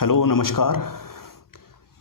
Hello नमस्कार।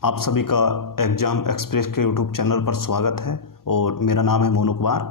आप सभी का एग्ज़ाम एक्सप्रेस के यूट्यूब चैनल पर स्वागत है और मेरा नाम है मोनू कुमार।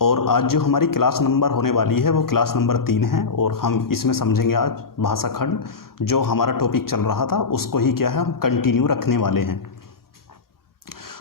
और आज जो हमारी क्लास नंबर होने वाली है वो क्लास नंबर 3 है और हम इसमें समझेंगे आज भाषा खंड। जो हमारा टॉपिक चल रहा था उसको ही क्या है हम कंटिन्यू रखने वाले हैं।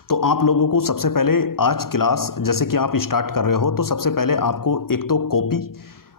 तो आप लोगों को सबसे पहले आज क्लास जैसे कि आप स्टार्ट कर रहे हो तो सबसे पहले आपको एक तो कॉपी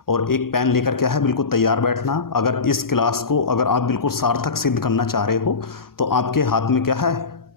और एक पेन लेकर क्या है बिल्कुल तैयार बैठना। अगर इस क्लास को अगर आप बिल्कुल सार्थक सिद्ध करना चाह रहे हो तो आपके हाथ में क्या है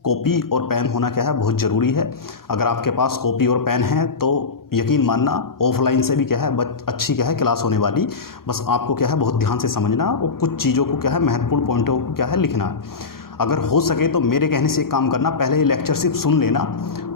कॉपी और पेन होना क्या है बहुत ज़रूरी है। अगर आपके पास कॉपी और पेन है तो यकीन मानना ऑफलाइन से भी क्या है अच्छी क्या है क्लास होने वाली। बस आपको क्या है बहुत ध्यान से समझना और कुछ चीज़ों को क्या है महत्वपूर्ण पॉइंटों को क्या है लिखना है। अगर हो सके तो मेरे कहने से एक काम करना, पहले ये लेक्चर सिर्फ सुन लेना,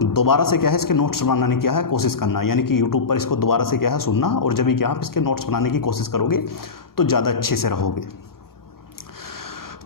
दोबारा से क्या है इसके नोट्स बनाने की क्या है कोशिश करना। यानी कि यूट्यूब पर इसको दोबारा से क्या है सुनना और जब भी क्या आप इसके नोट्स बनाने की कोशिश करोगे तो ज़्यादा अच्छे से रहोगे।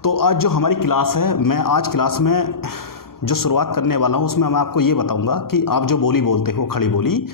तो आज जो हमारी क्लास है, मैं आज क्लास में जो शुरुआत करने वाला हूँ उसमें मैं आपको ये बताऊँगा कि आप जो बोली बोलते हो खड़ी बोली,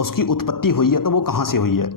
उसकी उत्पत्ति हुई है तो वो कहाँ से हुई है।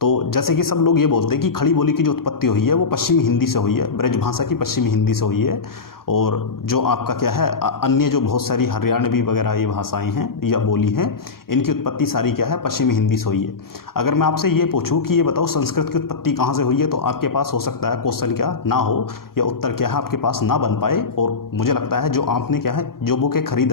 तो जैसे कि सब लोग ये बोलते हैं कि खड़ी बोली की जो उत्पत्ति हुई है वो पश्चिमी हिंदी से हुई है, ब्रजभाषा की पश्चिमी हिंदी से हुई है। और जो आपका क्या है अन्य जो बहुत सारी हरियाणवी वगैरह ये भाषाएं हैं या बोली हैं, इनकी उत्पत्ति सारी क्या है पश्चिमी हिंदी से हुई है। अगर मैं आपसे ये पूछूं कि ये बताओ संस्कृत की उत्पत्ति कहाँ से हुई है तो आपके पास हो सकता है क्वेश्चन क्या ना हो या उत्तर क्या है आपके पास ना बन पाए। और मुझे लगता है जो आपने क्या है जो बुकें खरीद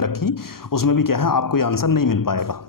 रखी उसमें भी क्या है आपको ये आंसर नहीं मिल पाएगा।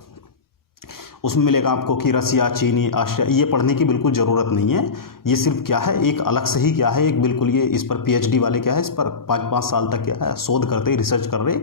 उसमें मिलेगा आपको कि रसिया, चीनी, आशिया, ये पढ़ने की बिल्कुल ज़रूरत नहीं है। ये सिर्फ क्या है एक अलग से ही क्या है एक बिल्कुल ये इस पर पीएचडी वाले क्या है इस पर 5-5 साल तक क्या है शोध करते रिसर्च कर रहे,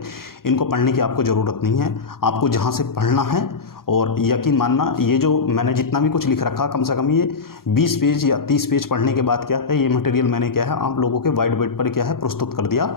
इनको पढ़ने की आपको ज़रूरत नहीं है। आपको जहाँ से पढ़ना है और यकीन मानना ये जो मैंने जितना भी कुछ लिख रखा कम से कम ये 20 पेज या 30 पेज पढ़ने के बाद क्या है ये मटेरियल मैंने क्या है आप लोगों के वाइट बोर्ड पर क्या है प्रस्तुत कर दिया।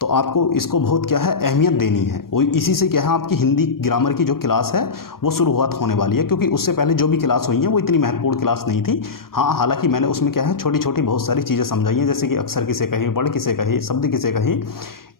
तो आपको इसको बहुत क्या है अहमियत देनी है। वो इसी से क्या है आपकी हिंदी ग्रामर की जो क्लास है वो शुरुआत होने वाली है, क्योंकि उससे पहले जो भी क्लास हुई है वो इतनी महत्वपूर्ण क्लास नहीं थी। हाँ, हालांकि मैंने उसमें क्या है छोटी छोटी बहुत सारी चीज़ें समझाई हैं, जैसे कि अक्षर किसे कहें, वर्ड किसे कहें, शब्द किसे कहें,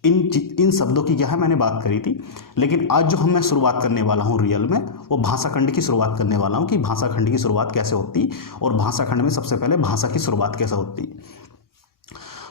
इन शब्दों की क्या है मैंने बात करी थी। लेकिन आज जो मैं शुरुआत करने वाला हूँ रियल में वो भाषा खंड की शुरुआत करने वाला हूँ कि भाषा खंड की शुरुआत कैसे होती और भाषा खंड में सबसे पहले भाषा की शुरुआत कैसे होती।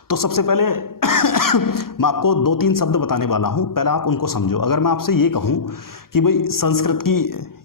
तो सबसे पहले मैं आपको 2-3 शब्द बताने वाला हूं, पहले आप उनको समझो। अगर मैं आपसे ये कहूं कि भाई संस्कृत की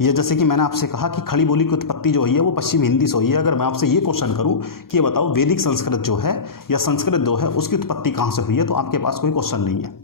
ये जैसे कि मैंने आपसे कहा कि खड़ी बोली की उत्पत्ति जो हुई है वो पश्चिम हिंदी से हुई है। अगर मैं आपसे ये क्वेश्चन करूं कि ये बताओ वैदिक संस्कृत जो है या संस्कृत जो है उसकी उत्पत्ति कहाँ से हुई है, तो आपके पास कोई क्वेश्चन नहीं है।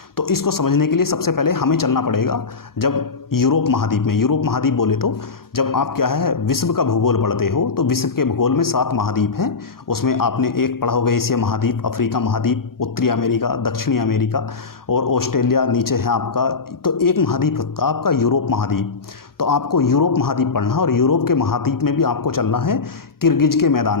तो इसको समझने के लिए सबसे पहले हमें चलना पड़ेगा जब यूरोप महाद्वीप में, यूरोप महाद्वीप बोले तो जब आप क्या है विश्व का भूगोल पढ़ते हो तो विश्व के भूगोल में 7 महाद्वीप हैं। उसमें आपने एक पढ़ा होगा एशिया महाद्वीप, अफ्रीका महाद्वीप, उत्तरी अमेरिका, दक्षिणी अमेरिका और ऑस्ट्रेलिया नीचे है आपका। तो एक महाद्वीप होता है आपका यूरोप महाद्वीप। तो आपको यूरोप महाद्वीप पढ़ना और यूरोप के महाद्वीप में भी आपको चलना है किर्गिज के मैदान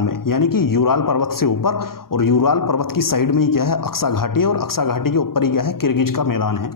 में, यानी कि यूराल पर्वत से ऊपर, और यूराल पर्वत की साइड में ही क्या है अक्सा घाटी है और अक्सा घाटी के ऊपर ही क्या है किर्गिज का मैदान है।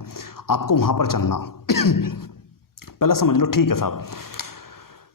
आपको वहाँ पर चलना पहला समझ लो, ठीक है साहब।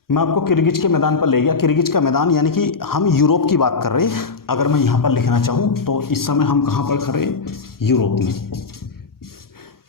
मैं आपको किर्गिज के मैदान पर ले गया। किर्गिज का मैदान यानी कि हम यूरोप की बात कर रहे हैं। अगर मैं यहाँ पर लिखना चाहूँ तो इस समय हम कहाँ पर खड़े, यूरोप में।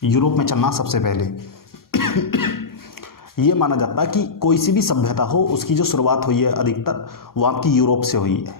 यूरोप में चलना सबसे पहले ये माना जाता है कि कोई सी भी सभ्यता हो उसकी जो शुरुआत हुई है अधिकतर वो आपकी यूरोप से हुई है।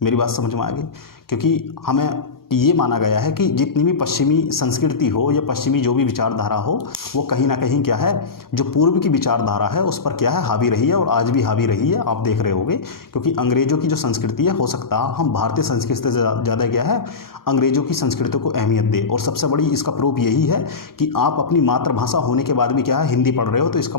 मेरी बात समझ में आ गई, क्योंकि हमें ये माना गया है कि जितनी भी पश्चिमी संस्कृति हो या पश्चिमी जो भी विचारधारा हो वो कहीं ना कहीं क्या है जो पूर्व की विचारधारा है उस पर क्या है हावी रही है और आज भी हावी रही है। आप देख रहे होंगे क्योंकि अंग्रेजों की जो संस्कृति है, हो सकता है हम भारतीय संस्कृति से ज़्यादा क्या है अंग्रेजों की संस्कृति को अहमियत दे। और सबसे बड़ी इसका प्रूफ यही है कि आप अपनी मातृभाषा होने के बाद भी क्या है हिंदी पढ़ रहे हो, तो इसका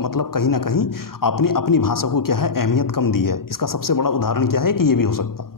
मतलब कहीं ना कहीं आपने अपनी भाषा को क्या है अहमियत कम दी है। इसका सबसे बड़ा उदाहरण क्या है कि ये भी हो सकता।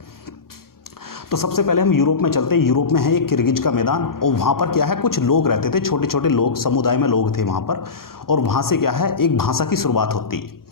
तो सबसे पहले हम यूरोप में चलते हैं। यूरोप में है एक किर्गिज का मैदान और वहाँ पर क्या है कुछ लोग रहते थे, छोटे छोटे लोग, समुदाय में लोग थे वहाँ पर। और वहाँ से क्या है एक भाषा की शुरुआत होती है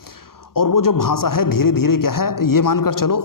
और वो जो भाषा है धीरे धीरे क्या है ये मानकर चलो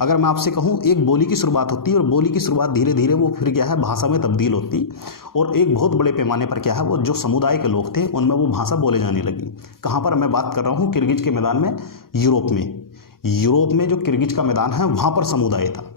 अगर मैं आपसे कहूँ एक बोली की शुरुआत होती है और बोली की शुरुआत धीरे धीरे वो फिर क्या है भाषा में तब्दील होती और एक बहुत बड़े पैमाने पर क्या है वो जो समुदाय के लोग थे उनमें वो भाषा बोले जाने लगी। कहाँ पर मैं बात कर रहा हूँ किर्गिज के मैदान में, यूरोप में। यूरोप में जो किर्गिज का मैदान है वहाँ पर समुदाय था।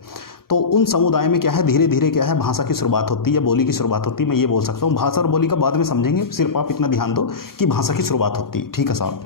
तो उन समुदाय में क्या है धीरे धीरे क्या है भाषा की शुरुआत होती है, बोली की शुरुआत होती है। मैं ये बोल सकता हूँ, भाषा और बोली का बाद में समझेंगे, सिर्फ आप इतना ध्यान दो कि भाषा की शुरुआत होती है। ठीक है साहब।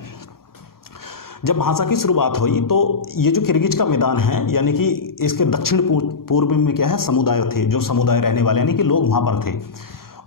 जब भाषा की शुरुआत हुई तो ये जो किर्गिज का मैदान है यानी कि इसके दक्षिण पूर्व में क्या है समुदाय थे, जो समुदाय रहने वाले यानी कि लोग वहाँ पर थे।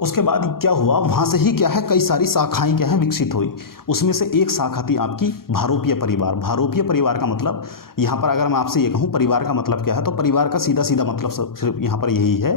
उसके बाद क्या हुआ, वहाँ से ही क्या है कई सारी शाखाएं क्या है विकसित हुई। उसमें से एक शाखा थी आपकी भारोपीय परिवार। भारोपीय परिवार का मतलब यहाँ पर अगर मैं आपसे ये कहूँ परिवार का मतलब क्या है, तो परिवार का सीधा सीधा मतलब सिर्फ यहाँ पर यही है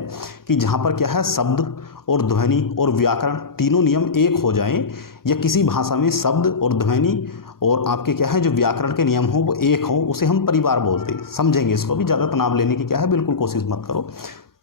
कि जहाँ पर क्या है शब्द और ध्वनि और व्याकरण तीनों नियम एक हो जाएं, या किसी भाषा में शब्द और ध्वनि और आपके क्या है जो व्याकरण के नियम हो वो एक हो, उसे हम परिवार बोलते हैं। समझेंगे इसको भी, ज़्यादा तनाव लेने की क्या है बिल्कुल कोशिश मत करो,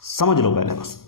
समझ लो पहले बस।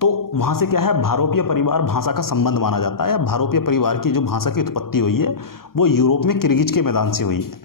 तो वहाँ से क्या है भारोपीय परिवार भाषा का संबंध माना जाता है। भारोपीय परिवार की जो भाषा की उत्पत्ति हुई है वो यूरोप में किर्गिज के मैदान से हुई है।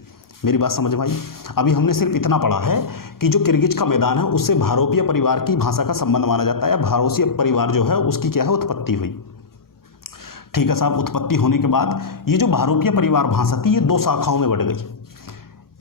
मेरी बात समझ भाई, अभी हमने सिर्फ इतना पढ़ा है कि जो किर्गिज का मैदान है उससे भारोपीय परिवार की भाषा का संबंध माना जाता है। भारोपीय परिवार जो है उसकी क्या है उत्पत्ति हुई। ठीक है साहब, उत्पत्ति होने के बाद ये जो भारोपीय परिवार भाषा थी ये दो शाखाओं में बढ़ गई।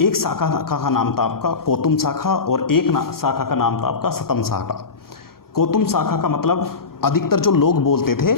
एक शाखा का नाम था आपका कोतुम शाखा और एक शाखा का नाम था आपका सतम शाखा। कोतुम शाखा का मतलब अधिकतर जो लोग बोलते थे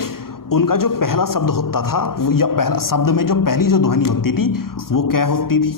उनका जो पहला शब्द होता था या पहला शब्द में जो पहली जो ध्वनि होती थी वो क्या होती थी,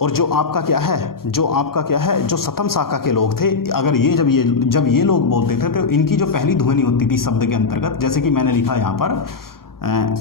और जो आपका क्या है जो सतम शाखा के लोग थे, अगर जब ये लोग बोलते थे तो इनकी जो पहली ध्वनि होती थी शब्द के अंतर्गत, जैसे कि मैंने लिखा यहाँ पर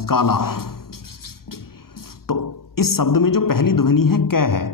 काला, तो इस शब्द में जो पहली ध्वनि है कै है,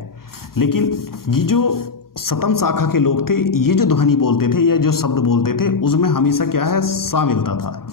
लेकिन ये जो सतम शाखा के लोग थे ये जो ध्वनि बोलते थे या जो शब्द बोलते थे उसमें हमेशा क्या है सा मिलता था,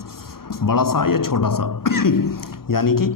बड़ा सा या छोटा सा। यानी कि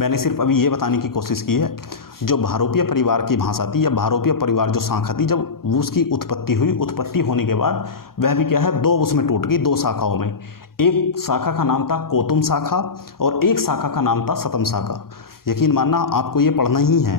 मैंने सिर्फ अभी ये बताने की कोशिश की है जो भारोपीय परिवार की भाषा थी या भारोपीय परिवार जो शाखा थी, जब उसकी उत्पत्ति हुई, उत्पत्ति होने के बाद वह भी क्या है दो उसमें टूट गई, दो शाखाओं में। एक शाखा का नाम था कोतुम शाखा और एक शाखा का नाम था सतम शाखा। यकीन मानना आपको ये पढ़ना ही है,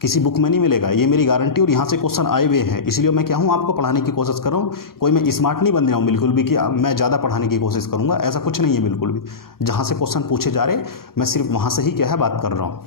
किसी बुक में नहीं मिलेगा, ये मेरी गारंटी, और यहाँ से क्वेश्चन आए हुए हैं, इसलिए मैं क्या हूँ आपको पढ़ाने की कोशिश कर रहा हूँ। कोई मैं स्मार्ट नहीं बन रहा हूँ बिल्कुल भी कि मैं ज़्यादा पढ़ाने की कोशिश करूँगा, ऐसा कुछ नहीं है बिल्कुल भी। जहाँ से क्वेश्चन पूछे जा रहे मैं सिर्फ वहाँ से ही क्या है बात कर रहा हूँ।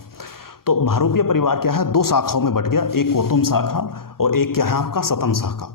तो भारोपीय परिवार क्या है दो शाखाओं में बट गया, एक कोतुम शाखा और एक क्या है आपका सतम शाखा।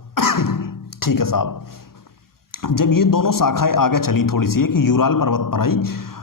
ठीक है साहब, जब ये दोनों शाखाएं आगे चली थोड़ी सी, कि यूराल पर्वत पर आई,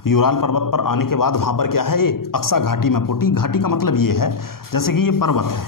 यूराल पर्वत पर आने के बाद वहाँ पर क्या है ये अक्सा घाटी में फूटी। घाटी का मतलब ये है जैसे कि ये पर्वत है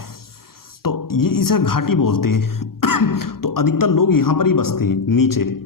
तो ये इसे घाटी बोलते हैं। तो अधिकतर लोग यहाँ पर ही बसते हैं, नीचे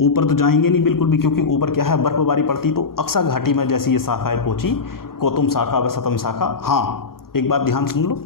ऊपर तो जाएंगे नहीं बिल्कुल भी, क्योंकि ऊपर क्या है बर्फबारी पड़ती। तो अक्सा घाटी में जैसी ये शाखाएं पहुँची, कोतुम शाखा व सतम शाखा। हाँ एक बात ध्यान सुन लो,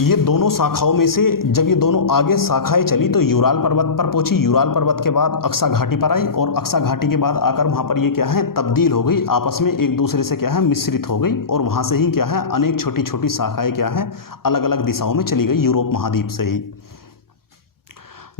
ये दोनों शाखाओं में से जब ये दोनों आगे शाखाएं चली तो यूराल पर्वत पर पहुंची, यूराल पर्वत के बाद अक्सा घाटी पर आई और अक्सा घाटी के बाद आकर वहाँ पर ये क्या है तब्दील हो गई, आपस में एक दूसरे से क्या है मिश्रित हो गई, और वहाँ से ही क्या है अनेक छोटी छोटी शाखाएं क्या है अलग अलग दिशाओं में चली गई यूरोप महाद्वीप से ही।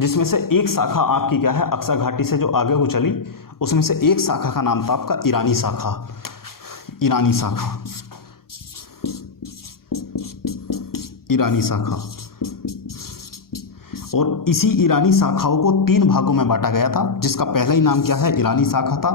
जिसमें से एक शाखा आपकी क्या है अक्सा घाटी से जो आगे को चली, उसमें से एक शाखा का नाम था आपका ईरानी शाखा। ईरानी शाखा, ईरानी शाखा, और इसी ईरानी शाखाओं को तीन भागों में बांटा गया था, जिसका पहला ही नाम क्या है ईरानी शाखा था,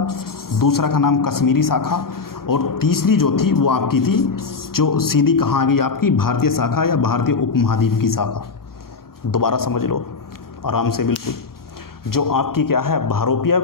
दूसरा का नाम कश्मीरी शाखा, और तीसरी जो थी वो आपकी थी जो सीधी कहाँ आ गई आपकी भारतीय शाखा या भारतीय उपमहाद्वीप की शाखा। दोबारा समझ लो आराम से बिल्कुल। जो आपकी क्या है भारोपीय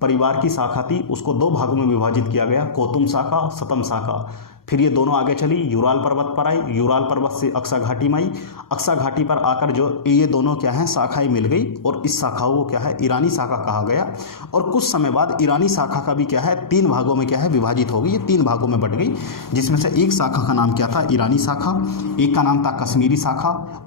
परिवार की शाखा थी उसको दो भागों में विभाजित किया गया, कोतुम शाखा सतम शाखा। फिर ये दोनों आगे चली, यूराल पर्वत पर आई, यूराल पर्वत से अक्सा घाटी में आई, अक्सा घाटी पर आकर जो ये दोनों क्या है शाखाएं मिल गई और इस शाखाओं को क्या है ईरानी शाखा कहा गया। और कुछ समय बाद ईरानी शाखा का भी क्या है तीन भागों में क्या है विभाजित हो गई, ये तीन भागों में बट गई, जिसमें से एक शाखा का नाम क्या था ईरानी शाखा, एक का नाम था कश्मीरी शाखा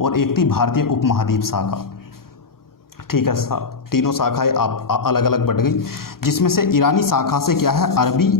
और एक थी भारतीय उपमहाद्वीप शाखा। ठीक है साहब, तीनों शाखाएं आप अलग अलग बढ़ गई, जिसमें से ईरानी शाखा से क्या है अरबी,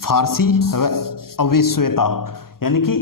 फारसी व अविश्वेता यानी कि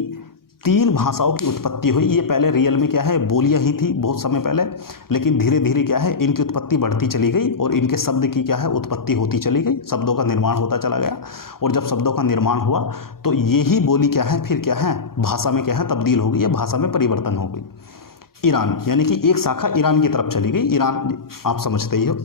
तीन भाषाओं की उत्पत्ति हुई। ये पहले रियल में क्या है बोलियां ही थी बहुत समय पहले, लेकिन धीरे धीरे क्या है इनकी उत्पत्ति बढ़ती चली गई और इनके शब्द की क्या है उत्पत्ति होती चली गई, शब्दों का निर्माण होता चला गया। और जब शब्दों का निर्माण हुआ तो यही बोली क्या है फिर क्या है भाषा में क्या है तब्दील हो गई या भाषा में परिवर्तन हो गई। ईरान यानी कि एक शाखा ईरान की तरफ चली गई, ईरान आप समझते ही हो।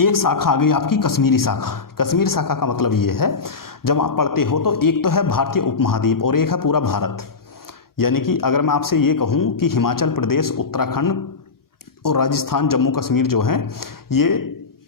एक शाखा आ गई आपकी कश्मीरी शाखा। कश्मीर शाखा का मतलब ये है जब आप पढ़ते हो तो एक तो है भारतीय उपमहाद्वीप और एक है पूरा भारत। यानी कि अगर मैं आपसे ये कहूँ कि हिमाचल प्रदेश, उत्तराखंड और राजस्थान, जम्मू कश्मीर जो है ये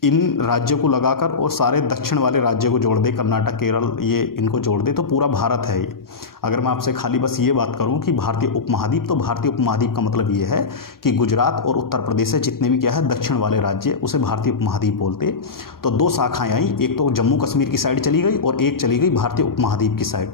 इन राज्यों को लगाकर और सारे दक्षिण वाले राज्यों को जोड़ दे, कर्नाटक, केरल, ये इनको जोड़ दे तो पूरा भारत है ये। अगर मैं आपसे खाली बस ये बात करूं कि भारतीय उपमहाद्वीप, तो भारतीय उपमहाद्वीप का मतलब ये है कि गुजरात और उत्तर प्रदेश से जितने भी क्या है दक्षिण वाले राज्य, उसे भारतीय उपमहाद्वीप बोलते। तो दो शाखाएं आई, एक तो जम्मू कश्मीर की साइड चली गई और एक चली गई भारतीय उपमहाद्वीप की साइड।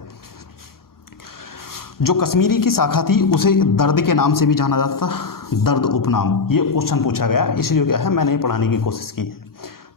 जो कश्मीरी की शाखा थी उसे दर्द के नाम से भी जाना जाता था, दर्द उपनाम। ये क्वेश्चन पूछा गया, इसलिए क्या है मैंने पढ़ाने की कोशिश की है।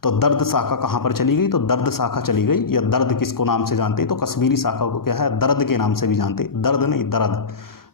तो दर्द शाखा कहाँ पर चली गई, तो दर्द शाखा चली गई। या दर्द किसको नाम से जानते, तो कश्मीरी शाखा को क्या है दर्द के नाम से भी जानते, दर्द नहीं दर्द,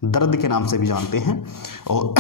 दर्द के नाम से भी जानते हैं। और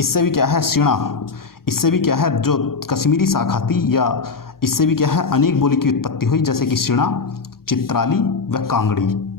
इससे भी क्या है शिणा, इससे भी क्या है जो कश्मीरी शाखा थी, या इससे भी क्या है अनेक बोली की उत्पत्ति हुई, जैसे कि शिणा, चित्राली व कांगड़ी।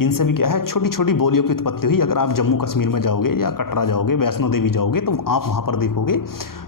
इनसे भी क्या है छोटी छोटी बोलियों की उत्पत्ति हुई। अगर आप जम्मू कश्मीर में जाओगे या कटरा जाओगे, वैष्णो देवी जाओगे, तो आप वहाँ पर देखोगे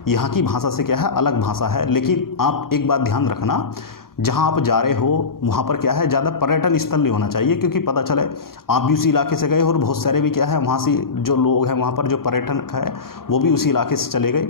यहाँ की भाषा से क्या है अलग भाषा है। लेकिन आप एक बात ध्यान रखना, जहाँ आप जा रहे हो वहाँ पर क्या है ज़्यादा पर्यटन स्थल नहीं होना चाहिए, क्योंकि पता चले आप भी उसी इलाके से गए और बहुत सारे भी क्या है वहाँ से जो लोग हैं वहाँ पर जो पर्यटन है वो भी उसी इलाके से चले गए।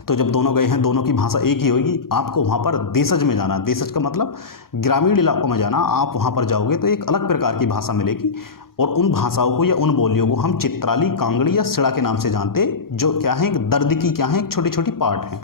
तो जब दोनों गए हैं, दोनों की भाषा एक ही होगी। आपको वहाँ पर देशज में जाना, देशज का मतलब ग्रामीण इलाकों में जाना, आप वहाँ पर जाओगे तो एक अलग प्रकार की भाषा मिलेगी। और उन भाषाओं को या उन बोलियों को हम चित्राली, कांगड़ी या सिड़ा के नाम से जानते, जो क्या है दर्द की क्या है छोटी छोटी पार्ट हैं।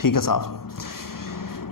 ठीक है साहब।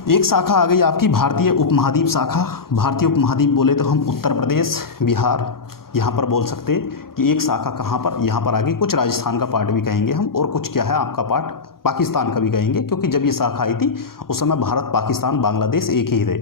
एक शाखा आ गई आपकी भारतीय उपमहाद्वीप शाखा। भारतीय उपमहाद्वीप बोले तो हम उत्तर प्रदेश, बिहार यहाँ पर बोल सकते कि एक शाखा कहाँ पर, यहाँ पर आ गई। कुछ राजस्थान का पार्ट भी कहेंगे हम, और कुछ क्या है आपका पार्ट पाकिस्तान का भी कहेंगे, क्योंकि जब ये शाखा आई थी उस समय भारत, पाकिस्तान, बांग्लादेश एक ही थे।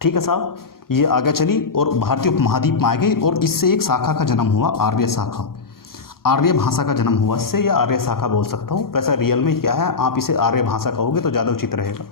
ठीक है साहब। ये आगे चली और भारतीय उपमहाद्वीप में आ गई, और इससे एक शाखा का जन्म हुआ, आर्य शाखा। आर्य भाषा का जन्म हुआ इससे, या आर्य शाखा बोल सकता हूँ। वैसे रियल में क्या है, आप इसे आर्य भाषा कहोगे तो ज़्यादा उचित रहेगा।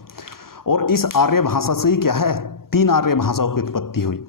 और इस आर्य भाषा से ही क्या है 3 आर्य भाषाओं की उत्पत्ति हुई,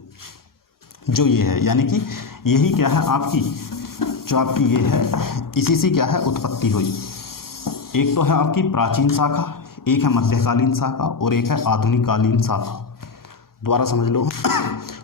जो ये है, यानी कि यही क्या है आपकी जो आपकी ये है, इसी से क्या है उत्पत्ति हुई। एक तो है आपकी प्राचीन शाखा, एक है मध्यकालीन शाखा, और एक है आधुनिक कालीन शाखा। दोबारा समझ लो,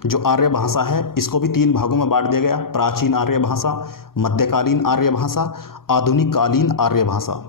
जो आर्य भाषा है इसको भी 3 भागों में बांट दिया गया, प्राचीन आर्य भाषा, मध्यकालीन आर्य भाषा, आधुनिक कालीन आर्य भाषा।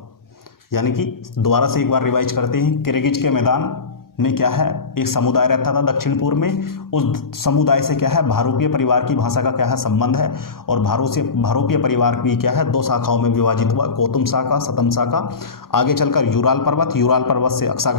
यानी कि दोबारा से एक बार रिवाइज करते हैं। किर्गिज के मैदान में क्या है एक समुदाय रहता था दक्षिण पूर्व में, उस समुदाय से क्या है भारोपीय परिवार की भाषा का क्या है संबंध है। और भारोपीय परिवार भी क्या है 2 शाखाओं में विभाजित हुआ, गौतम शाखा, सतम शाखा। आगे चलकर यूराल पर्वत से अक्सा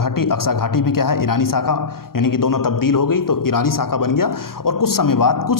घाटी में क्या है ईरानी शाखा, यानी कि दोनों तब्दील हो गई तो ईरानी शाखा बन गया। और कुछ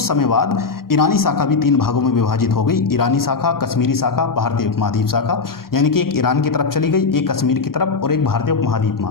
समय बाद ईरानी शाखा भी 3 भागों में विभाजित हो गई, ईरानी शाखा, कश्मीरी शाखा, भारतीय उपमहाद्वीप शाखा। यानी कि एक ईरान की तरफ चली गई, एक कश्मीर की तरफ, और एक भारतीय उपमहाद्वीप में।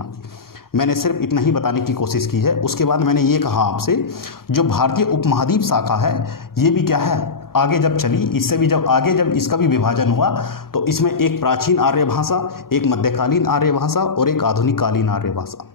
मैंने सिर्फ इतना ही बताने की कोशिश की है। उसके बाद मैंने ये कहा आपसे, जो भारतीय उपमहाद्वीप शाखा है ये भी क्या है आगे जब चली, इससे भी जब इसका भी विभाजन हुआ, तो इसमें एक प्राचीन आर्य भाषा, एक मध्यकालीन आर्य भाषा और एक आधुनिक कालीन आर्य भाषा।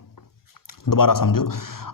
दोबारा समझो,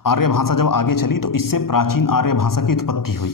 आर्य भाषा जब आगे चली तो इससे प्राचीन आर्य भाषा की उत्पत्ति हुई।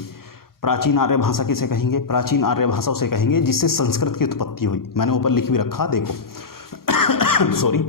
प्राचीन आर्य भाषा किसे कहेंगे, प्राचीन आर्य भाषा उसे कहेंगे जिससे संस्कृत की उत्पत्ति हुई। मैंने ऊपर लिख भी रखा, देखो सॉरी,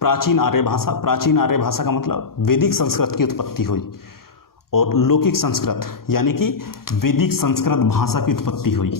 प्राचीन आर्य भाषा का मतलब वैदिक संस्कृत की उत्पत्ति हुई। और लौकिक संस्कृत यानी कि वैदिक संस्कृत भाषा की उत्पत्ति हुई।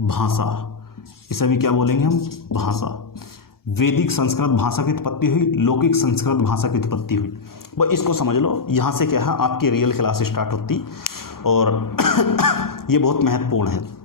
भाषा, इसे भी क्या बोलेंगे हम, भाषा। वैदिक संस्कृत भाषा की उत्पत्ति हुई, लौकिक संस्कृत भाषा की उत्पत्ति हुई। वो इसको समझ लो, यहाँ से क्या है आपकी रियल क्लास स्टार्ट होती, और ये बहुत महत्वपूर्ण है।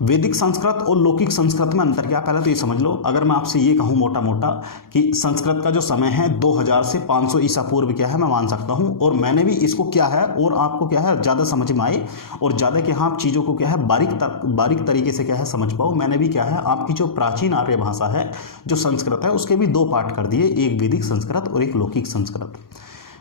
वैदिक संस्कृत और लौकिक संस्कृत में अंतर क्या, पहले तो ये समझ लो। अगर मैं आपसे ये कहूँ मोटा मोटा कि संस्कृत का जो समय है 2000 से 500 ईसा पूर्व क्या है मैं मान सकता हूँ, और मैंने भी इसको क्या है और आपको क्या है ज़्यादा समझ में आए और ज़्यादा क्या आप चीज़ों को क्या है बारीक तरीके से क्या है समझ पाओ, मैंने भी क्या है आपकी जो प्राचीन आर्य भाषा है जो संस्कृत है उसके भी 2 पार्ट कर दिए, एक वैदिक संस्कृत और एक लौकिक संस्कृत।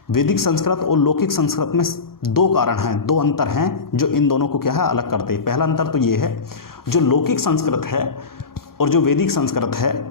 वैदिक संस्कृत और लौकिक संस्कृत में 2 कारण हैं, 2 अंतर हैं जो इन दोनों को क्या है अलग करते हैं। पहला अंतर तो ये है, जो लौकिक संस्कृत है और जो वैदिक संस्कृत है,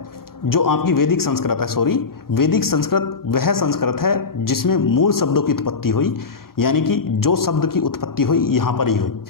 जो आपकी वैदिक संस्कृत वह संस्कृत है जिसमें मूल शब्दों की उत्पत्ति हुई, यानी कि जो शब्द की उत्पत्ति हुई यहाँ पर ही हुई।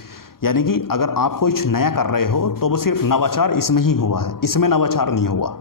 यानी कि अगर आप कुछ नया कर रहे हो तो वो सिर्फ नवाचार इसमें ही हुआ है, इसमें नवाचार नहीं हुआ।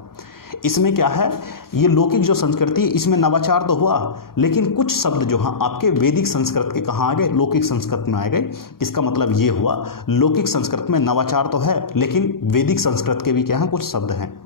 इसमें क्या है, ये लौकिक जो संस्कृति इसमें नवाचार तो हुआ, लेकिन कुछ शब्द जो हैं आपके वैदिक संस्कृत के कहाँ आ गए, लौकिक संस्कृत में आ गए। इसका मतलब ये हुआ लौकिक संस्कृत में नवाचार तो है, लेकिन वैदिक संस्कृत के भी क्या हैं कुछ शब्द हैं।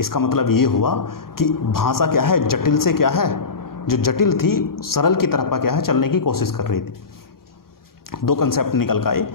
इसका मतलब ये हुआ कि भाषा क्या है, जटिल से क्या है, जो जटिल थी सरल की तरफ क्या है चलने की कोशिश कर रही थी। दो कंसेप्ट निकल के आए।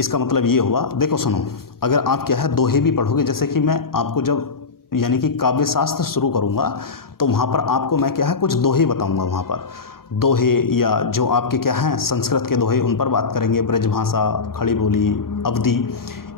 इसका मतलब ये हुआ, देखो सुनो, अगर आप क्या है दोहे भी पढ़ोगे, जैसे कि मैं आपको जब यानी कि काव्य शास्त्र शुरू करूँगा तो वहाँ पर आपको मैं क्या है कुछ दोहे बताऊँगा। वहाँ पर दोहे या जो आपके क्या हैं संस्कृत के दोहे, उन पर बात करेंगे। ब्रजभाषा, खड़ी बोली, अवधि,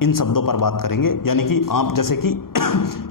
इन शब्दों पर बात करेंगे। यानी कि आप जैसे कि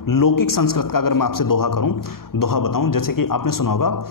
लौकिक संस्कृत का अगर मैं आपसे दोहा बताऊं, जैसे कि आपने सुना होगा,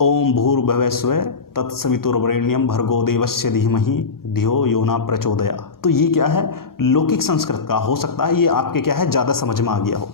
ओम भूर्भुवः स्वः तत्सवितुर्वरेण्यं भर्गो देवस्य धीमहि धियो यो न प्रचोदयात्। तो ये क्या है, लौकिक संस्कृत का हो सकता है ये आपके क्या है ज़्यादा समझ में आ गया हो।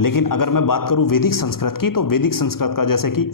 लेकिन अगर मैं बात करूँ वैदिक संस्कृत की, तो वैदिक संस्कृत का जैसे कि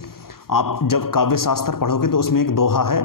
आप जब काव्य शास्त्र पढ़ोगे तो उसमें एक दोहा है,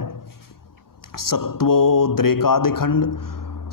सत्वोद्रेकादिखंड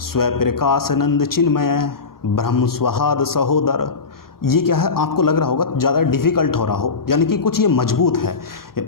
स्वप्रकाशनंद चिन्मय ब्रह्म स्वहाद सहोदर। ये क्या है, आपको लग रहा होगा ज़्यादा डिफिकल्ट हो रहा हो, यानी कि कुछ ये मजबूत है।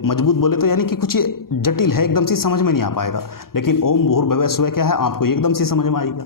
मजबूत बोले तो यानी कि कुछ ये जटिल है, एकदम से समझ में नहीं आ पाएगा। लेकिन ओम भूर्भुवः स्वः क्या है, आपको एकदम से समझ में आएगा।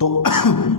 तो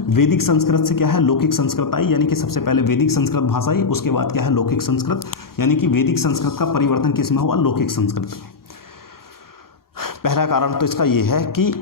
वैदिक संस्कृत से क्या है लौकिक संस्कृत आई, यानी कि सबसे पहले वैदिक संस्कृत भाषा आई, उसके बाद क्या है लौकिक संस्कृत। यानी कि वैदिक संस्कृत का परिवर्तन किस में हुआ, लौकिक संस्कृत में। पहला कारण तो इसका ये है कि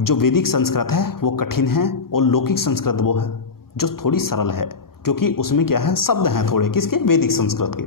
जो वैदिक संस्कृत है वो कठिन है, और लौकिक संस्कृत वो है जो थोड़ी सरल है, क्योंकि उसमें क्या है शब्द हैं थोड़े, किसके, वैदिक संस्कृत के।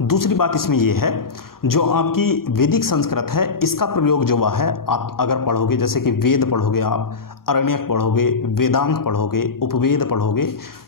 दूसरी बात इसमें यह है, जो आपकी वैदिक संस्कृत है इसका प्रयोग जो वह है, आप अगर पढ़ोगे जैसे कि वेद पढ़ोगे, आप अरण्यक पढ़ोगे, वेदांग पढ़ोगे, उपवेद पढ़ोगे,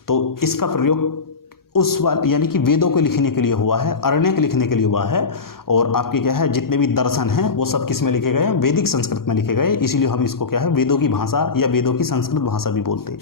तो इसका प्रयोग उस यानी कि वेदों को लिखने के लिए हुआ है, अरण्यक लिखने के लिए हुआ है। और आपके क्या है जितने भी दर्शन हैं वो सब किस में लिखे गए हैं, वैदिक संस्कृत में लिखे गए। इसीलिए हम इसको क्या है वेदों की भाषा या वेदों की संस्कृत भाषा भी बोलते हैं।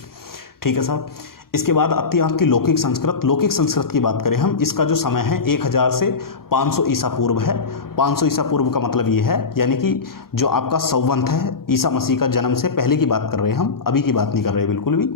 ठीक है साहब। इसके बाद आती है आपकी लौकिक संस्कृत। लौकिक संस्कृत की बात करें हम, इसका जो समय है 1000 से 500 ईसा पूर्व है। 500 ईसा पूर्व का मतलब ये है, यानी कि जो आपका संवत है ईसा मसीह का जन्म से पहले की बात कर रहे हैं हम, अभी की बात नहीं कर रहे बिल्कुल भी।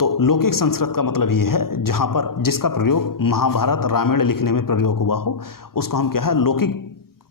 तो लौकिक संस्कृत का मतलब ये है जहाँ पर जिसका प्रयोग महाभारत रामायण लिखने में प्रयोग हुआ हो, उसको हम क्या है लौकिक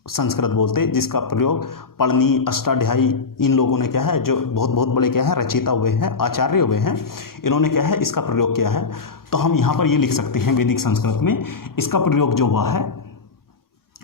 संस्कृत बोलते हैं। जिसका प्रयोग पढ़नी, अष्टाध्यायी, इन लोगों ने क्या है जो बहुत बड़े क्या है रचयिता हुए हैं, आचार्य हुए हैं, इन्होंने क्या है इसका प्रयोग किया है। तो हम यहाँ पर ये लिख सकते हैं वैदिक संस्कृत में इसका प्रयोग जो हुआ है,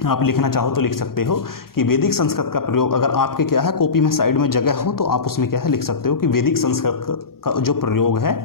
आप लिखना चाहो तो लिख सकते हो कि वैदिक संस्कृत का प्रयोग, अगर आपके क्या है कॉपी में साइड में जगह हो तो आप उसमें क्या है लिख सकते हो कि वैदिक संस्कृत का जो प्रयोग है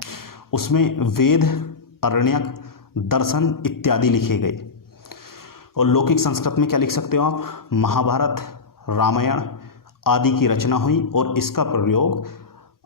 उसमें वेद, अरण्यक, दर्शन इत्यादि लिखे गए। और लौकिक संस्कृत में क्या लिख सकते हो आप, महाभारत, रामायण आदि की रचना हुई, और इसका प्रयोग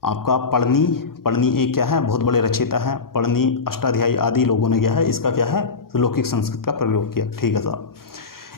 आपका पढ़नी एक क्या है बहुत बड़े रचयिता है, पढ़नी, अष्टाध्यायी आदि लोगों ने क्या है इसका क्या है लौकिक संस्कृत का प्रयोग किया। ठीक है साहब।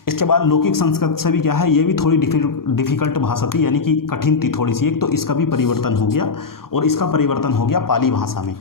इसके बाद लौकिक संस्कृत से भी क्या है, ये भी थोड़ी डिफिकल्ट भाषा थी, यानी कि कठिन थी थोड़ी सी एक, तो इसका भी परिवर्तन हो गया, और इसका परिवर्तन हो गया पाली भाषा में।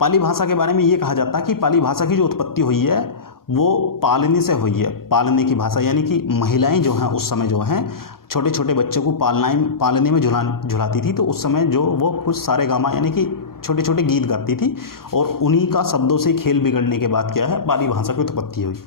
पाली भाषा के बारे में ये कहा जाता है कि पाली भाषा की जो उत्पत्ति हुई है वो पालने से हुई है। पालने की भाषा, यानी कि महिलाएं जो हैं उस समय जो हैं छोटे छोटे बच्चों को पालने में झुलाती थी, तो उस समय जो वो कुछ सारे गामा यानी कि छोटे छोटे गीत गाती थी, और उन्हीं का शब्दों से खेल बिगड़ने के बाद क्या है पाली भाषा की उत्पत्ति हुई।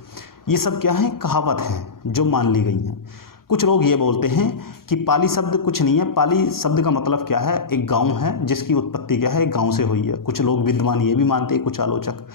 ये सब क्या है कहावत है जो मान ली गई हैं। कुछ लोग ये बोलते हैं कि पाली शब्द कुछ नहीं है, पाली शब्द का मतलब क्या है एक गाँव है जिसकी उत्पत्ति क्या है एक गाँव से हुई है। कुछ लोग विद्वान ये भी मानते हैं, कुछ आलोचक,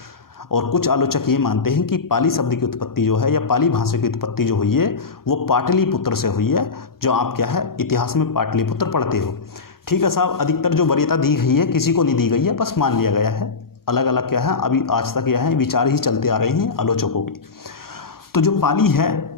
और कुछ आलोचक ये मानते हैं कि पाली शब्द की उत्पत्ति जो है या पाली भाषा की उत्पत्ति जो हुई है वो पाटलिपुत्र से हुई है, जो आप क्या है इतिहास में पाटलिपुत्र पढ़ते हो। ठीक है साहब। अधिकतर जो वरीयता दी गई है किसी को नहीं दी गई है, बस मान लिया गया है। अलग अलग क्या है अभी आज तक यह है विचार ही चलते आ रहे हैं आलोचकों के। तो जो पाली है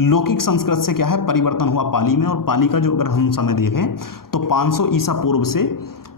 लौकिक संस्कृत से क्या है परिवर्तन हुआ पाली में, और पाली का जो अगर हम समय देखें तो 500 ईसा पूर्व से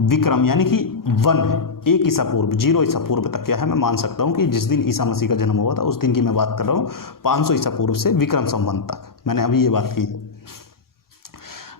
विक्रम यानी कि 1 ईसा पूर्व 0 ईसा पूर्व तक क्या है मैं मान सकता हूँ कि जिस दिन ईसा मसीह का जन्म हुआ था उस दिन की मैं बात कर रहा हूँ। 500 ईसा पूर्व से विक्रम संवत तक मैंने अभी ये बात की है।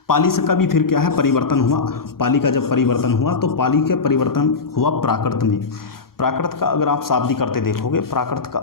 पाली से का भी फिर क्या है परिवर्तन हुआ। पाली का जब परिवर्तन हुआ तो पाली के परिवर्तन हुआ प्राकृत में। प्राकृत का अगर आप शाब्दिक अर्थ देखोगे, प्राकृत का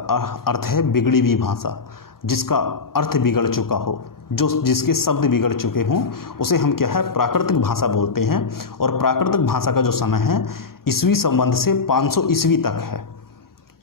अर्थ है बिगड़ी हुई भाषा, जिसका अर्थ बिगड़ चुका हो, जो जिसके शब्द बिगड़ चुके हों, उसे हम क्या है प्राकृतिक भाषा बोलते हैं। और प्राकृतिक भाषा का जो समय है ईस्वी संवत से 500 ईस्वी तक है।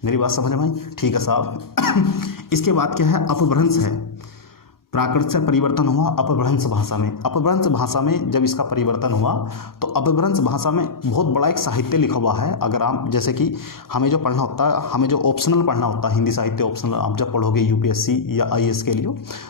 मेरी बात समझ में आई? ठीक है साहब। इसके बाद क्या है अपभ्रंश है। प्राकृत से परिवर्तन हुआ अपभ्रंश भाषा में। अपभ्रंश भाषा में जब इसका परिवर्तन हुआ तो अपभ्रंश भाषा में बहुत बड़ा एक साहित्य लिखा हुआ है। अगर आप जैसे कि हमें जो पढ़ना होता है, हमें जो ऑप्शनल पढ़ना होता है, हिंदी साहित्य ऑप्शनल आप जब पढ़ोगे यूपीएससी या आईएएस के लिए,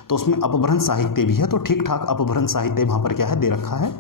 तो उसमें अपभ्रंश साहित्य भी है। तो ठीक ठाक अपभ्रंश साहित्य वहाँ पर क्या है दे रखा है।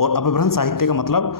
और अपभ्रंश साहित्य का मतलब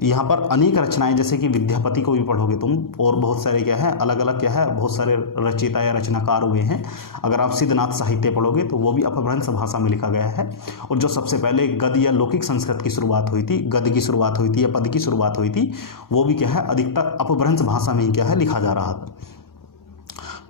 यहाँ पर अनेक रचनाएं, जैसे कि विद्यापति को भी पढ़ोगे तुम, और बहुत सारे क्या है अलग अलग क्या है बहुत सारे रचयिता या रचनाकार हुए हैं। अगर आप सिद्धनाथ साहित्य पढ़ोगे तो वो भी अपभ्रंश भाषा में लिखा गया है। और जो सबसे पहले गद्य या लौकिक संस्कृत की शुरुआत हुई थी, गद्य की शुरुआत हुई थी या पद की शुरुआत हुई थी, वो भी क्या है अधिकतर अपभ्रंश भाषा में ही क्या है लिखा जा रहा था।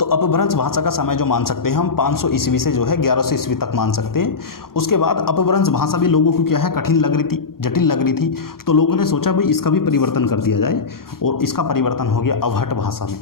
तो अपभ्रंश भाषा का समय जो मान सकते हैं हम 500 ईस्वी से जो है 1100 ईस्वी तक मान सकते हैं। उसके बाद अपभ्रंश भाषा भी लोगों को क्या है कठिन लग रही थी, जटिल लग रही थी, तो लोगों ने सोचा भाई इसका भी परिवर्तन कर दिया जाए, और इसका परिवर्तन हो गया अवहट भाषा में।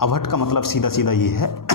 अवहट का मतलब सीधा सीधा ये है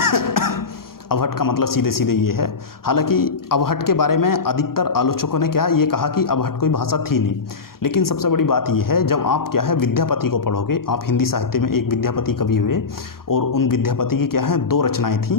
अवहट का मतलब सीधे सीधे ये है। हालांकि अवहट के बारे में अधिकतर आलोचकों ने क्या ये कहा कि अवहट कोई भाषा थी नहीं, लेकिन सबसे बड़ी बात ये है जब आप क्या है विद्यापति को पढ़ोगे, आप हिंदी साहित्य में एक विद्यापति कवि हुए और उन विद्यापति की क्या है 2 रचनाएं थी,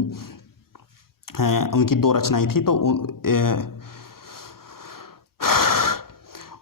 उनकी 2 रचनाएं थी, तो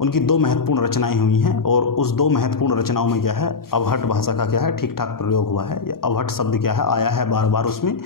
उनकी 2 महत्वपूर्ण रचनाएं हुई हैं, और उस 2 महत्वपूर्ण रचनाओं में क्या है अवहट भाषा का क्या है ठीक ठाक प्रयोग हुआ है। या अवहट शब्द क्या है आया है बार बार उसमें।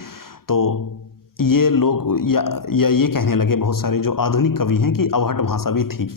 तो ये लोग या ये कहने लगे बहुत सारे जो आधुनिक कवि हैं कि अवहट भाषा भी थी।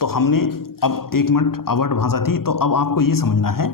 तो हमने अब 1 मिनट, अवहट भाषा थी, तो अब आपको ये समझना है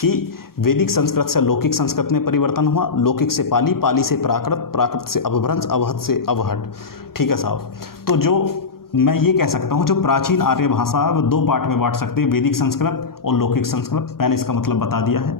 कि वैदिक संस्कृत से लौकिक संस्कृत में परिवर्तन हुआ, लौकिक से पाली, पाली से प्राकृत, प्राकृत से अपभ्रंश, अपभ्रंश से अवहट। ठीक है साहब। तो जो मैं ये कह सकता हूँ जो प्राचीन आर्य भाषा वो 2 पार्ट में बांट सकते हैं, वैदिक संस्कृत और लौकिक संस्कृत। मैंने इसका मतलब बता दिया है।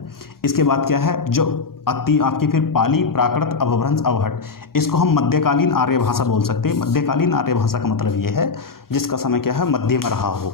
इसके बाद क्या है जो आपकी फिर पाली, प्राकृत, अपभ्रंश, अवहट, इसको हम मध्यकालीन आर्य भाषा बोल सकते हैं। मध्यकालीन आर्य भाषा का मतलब ये है जिसका समय क्या है मध्य में रहा हो,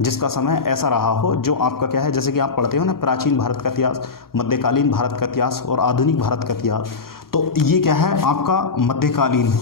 जिसका समय ऐसा रहा हो जो आपका क्या है, जैसे कि आप पढ़ते हो ना प्राचीन भारत का इतिहास, मध्यकालीन भारत का इतिहास और आधुनिक भारत का इतिहास, तो ये क्या है आपका मध्यकालीन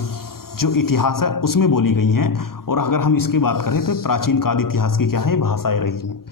जो इतिहास है उसमें बोली गई हैं। और अगर हम इसकी बात करें तो प्राचीन काल इतिहास की क्या है भाषाएं रही हैं।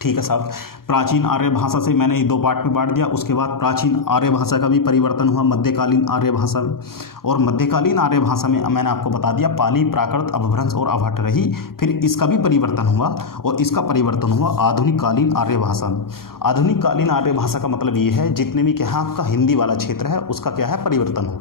ठीक है साहब। प्राचीन आर्य भाषा से मैंने 2 पार्ट में बांट दिया। उसके बाद प्राचीन आर्य भाषा का भी परिवर्तन हुआ मध्यकालीन आर्य भाषा में, और मध्यकालीन आर्य भाषा में मैंने आपको बता दिया पाली, प्राकृत, अपभ्रंश और अवहट रही। फिर इसका भी परिवर्तन हुआ, और इसका परिवर्तन हुआ आधुनिक कालीन आर्य भाषा में। आधुनिक कालीन आर्य भाषा का मतलब ये है जितने भी क्या आपका हिंदी वाला क्षेत्र है उसका क्या है परिवर्तन हो,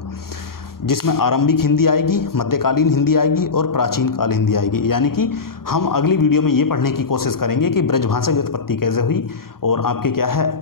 जिसमें आरंभिक हिंदी आएगी, मध्यकालीन हिंदी आएगी और प्राचीन काल हिंदी आएगी। यानी कि हम अगली वीडियो में ये पढ़ने की कोशिश करेंगे कि ब्रजभाषा की उत्पत्ति कैसे हुई, और आपके क्या है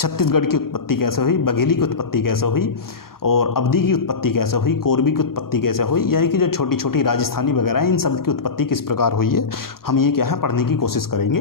छत्तीसगढ़ की उत्पत्ति कैसे हुई, बघेली की उत्पत्ति कैसे हुई, और अवधी की उत्पत्ति कैसे हुई, कोरबी की उत्पत्ति कैसे हुई, यानी कि जो छोटी छोटी राजस्थानी वगैरह इन सब की उत्पत्ति किस प्रकार हुई है, हम ये क्या है पढ़ने की कोशिश करेंगे।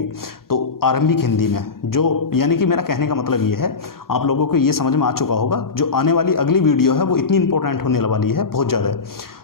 तो आरंभिक हिंदी में जो, यानी कि मेरा कहने का मतलब ये है आप लोगों को ये समझ में आ चुका होगा, जो आने वाली अगली वीडियो है वो इतनी इंपॉर्टेंट होने वाली है, बहुत ज़्यादा।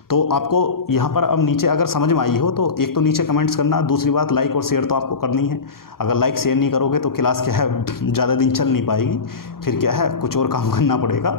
तो आपको यहाँ पर अब नीचे अगर समझ में आई हो तो एक तो नीचे कमेंट्स करना, दूसरी बात लाइक और शेयर तो आपको करनी है। अगर लाइक शेयर नहीं करोगे तो क्लास क्या है ज़्यादा दिन चल नहीं पाएगी, फिर क्या है कुछ और काम करना पड़ेगा।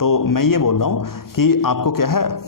तो मैं ये बोल रहा हूँ कि आपको क्या है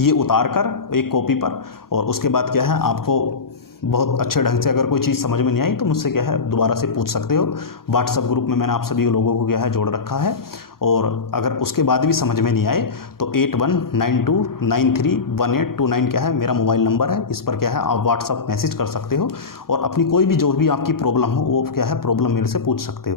ये उतार कर एक कॉपी पर, और उसके बाद क्या है आपको बहुत अच्छे ढंग से अगर कोई चीज़ समझ में नहीं आई तो मुझसे क्या है दोबारा से पूछ सकते हो। व्हाट्सएप ग्रुप में मैंने आप सभी लोगों को क्या है जोड़ रखा है, और अगर उसके बाद भी समझ में नहीं आए तो 8192931829 क्या है मेरा मोबाइल नंबर है। इस पर क्या है आप व्हाट्सएप मैसेज कर सकते हो, और अपनी कोई भी जो भी आपकी प्रॉब्लम हो वो क्या है प्रॉब्लम मेरे से पूछ सकते हो।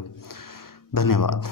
धन्यवाद।